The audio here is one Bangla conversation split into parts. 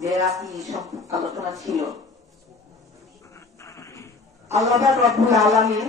মেরাকি আলোচনা ছিল। আল্লাহ রব্বুল আলামিন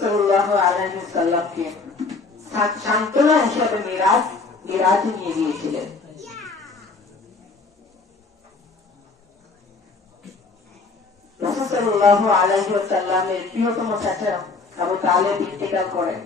সাল্লাল্লাহু আলাইহি ওয়াসাল্লামকে সান্ত্বনা হিসেবে মিরাজ নিয়ে গিয়েছিলেন। রাসূল সাল্লাল্লাহু আলাইহি ওয়াসাল্লামের প্রিয়তম চাচা আবু তালেব ইন্তেকাল করেন।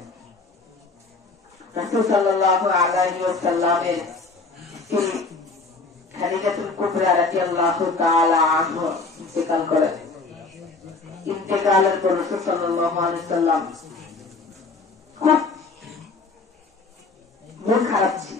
রাসূল সাল্লাল্লাহু আলাইহি ওয়াসাল্লামের স্ত্রী খাদিজাতুল কুবরা রাদিয়াল্লাহু তাআলা আনহা ইন্তেকাল করেন। ইন্তেকালের পর রাসূল সাল্লাল্লাহু আলাইহি ওয়াসাল্লাম খুব মন খারাপ ছিল।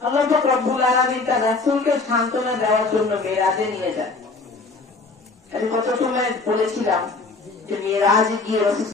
আল্লাহ পাক রব্বুল আলামিন তার রাসূলকে সান্ত্বনা দেওয়ার জন্য মেরাজে নিয়ে যান। আমি কত সময় বলেছিলাম যে মেরাজে গিয়ে রাসূল